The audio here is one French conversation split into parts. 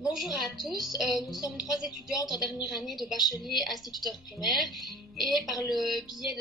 Bonjour à tous, nous sommes trois étudiantes en dernière année de bachelier instituteur primaire et par le biais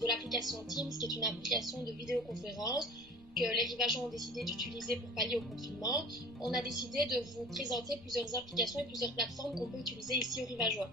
de l'application Teams, qui est une application de vidéoconférence que les Rivageois ont décidé d'utiliser pour pallier au confinement, on a décidé de vous présenter plusieurs applications et plusieurs plateformes qu'on peut utiliser ici aux Rivageois.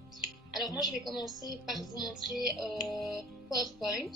Alors moi je vais commencer par vous montrer PowerPoint.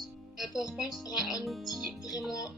PowerPoint sera un outil vraiment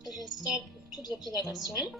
intéressant pour toutes vos présentations.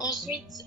Ensuite,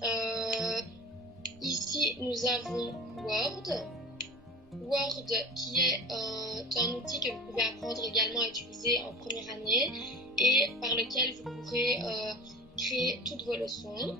ici, nous avons Word. Word qui est un outil que vous pouvez apprendre également à utiliser en première année et par lequel vous pourrez créer toutes vos leçons,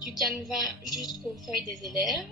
du Canva jusqu'aux feuilles des élèves.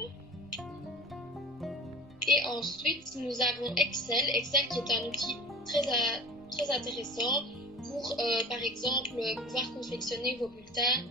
Et ensuite, nous avons Excel. Excel qui est un outil très intéressant pour, par exemple, pouvoir confectionner vos bulletins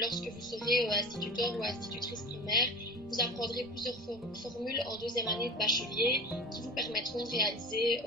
lorsque vous serez instituteur ou institutrice primaire. Vous apprendrez plusieurs formules en deuxième année de bachelier qui vous permettront de réaliser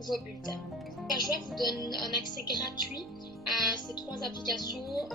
vos bulletins. Rivageois vous donne un accès gratuit à ces trois applications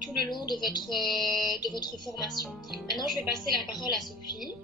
tout le long de votre formation. Maintenant, je vais passer la parole à Sophie.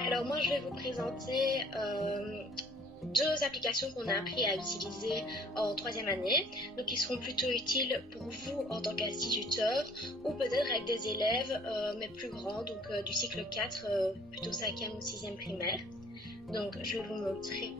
Alors moi, je vais vous présenter deux applications qu'on a appris à utiliser en troisième année, donc qui seront plutôt utiles pour vous en tant qu'instituteur ou peut-être avec des élèves mais plus grands, donc du cycle 4, plutôt 5e ou 6e primaire. Donc je vais vous montrer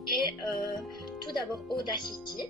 tout d'abord Audacity.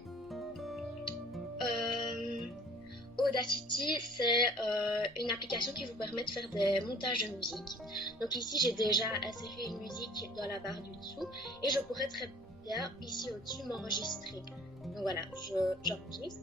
Audacity, c'est une application qui vous permet de faire des montages de musique. Donc ici, j'ai déjà inséré une musique dans la barre du dessous et je pourrais très bien, ici au-dessus, m'enregistrer. Donc voilà, j'enregistre.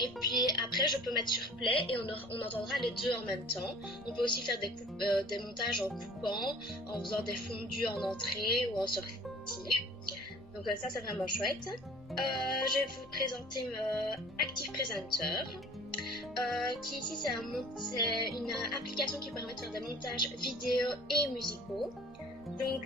Et puis après, je peux mettre sur play et on entendra les deux en même temps. On peut aussi faire des montages en coupant, en faisant des fondus en entrée ou en sortie. Donc ça, c'est vraiment chouette. Je vais vous présenter Active Presenter, qui ici c'est une application qui permet de faire des montages vidéo et musicaux. Donc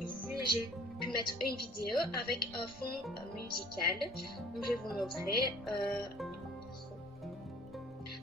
ici j'ai pu mettre une vidéo avec un fond musical. Donc je vais vous montrer.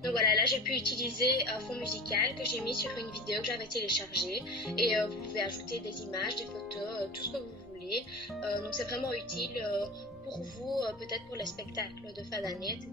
Donc voilà, là j'ai pu utiliser un fond musical que j'ai mis sur une vidéo que j'avais téléchargée et vous pouvez ajouter des images, des photos, tout ce que vous voulez. Donc c'est vraiment utile pour vous, peut-être pour les spectacles de fin d'année, etc.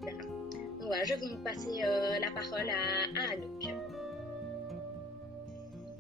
Donc voilà, je vais vous passer la parole à Anouk.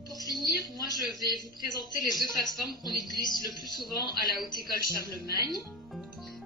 Pour finir, moi je vais vous présenter les deux plateformes qu'on utilise le plus souvent à la Haute École Charlemagne.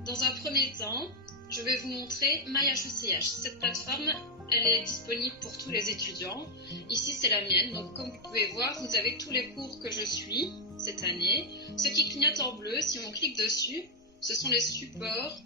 Dans un premier temps, je vais vous montrer MyHECH. Cette plateforme, elle est disponible pour tous les étudiants. Ici, c'est la mienne. Donc, comme vous pouvez voir, vous avez tous les cours que je suis cette année. Ce qui clignote en bleu, si on clique dessus, ce sont les supports,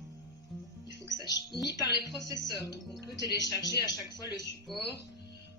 il faut que ça mis par les professeurs. Donc, on peut télécharger à chaque fois le support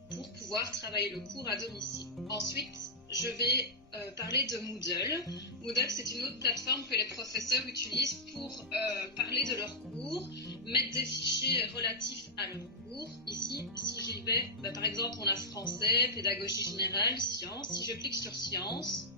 pour pouvoir travailler le cours à domicile. Ensuite, je vais parler de Moodle. Moodle, c'est une autre plateforme que les professeurs utilisent pour parler de leurs cours, mettre des fichiers relatifs à leurs cours. Ici, si j'y vais, par exemple, on a français, pédagogie générale, sciences. Si je clique sur sciences,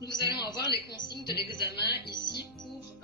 nous allons avoir les consignes de l'examen ici pour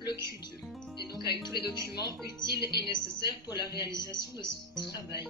le Q2. Et donc avec tous les documents utiles et nécessaires pour la réalisation de ce travail.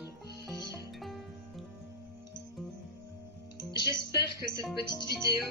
J'espère que cette petite vidéo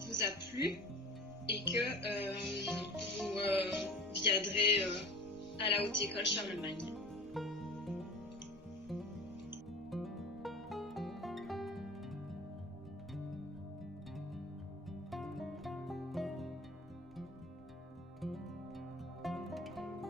vous a plu et que vous viendrez à la Haute École Charlemagne.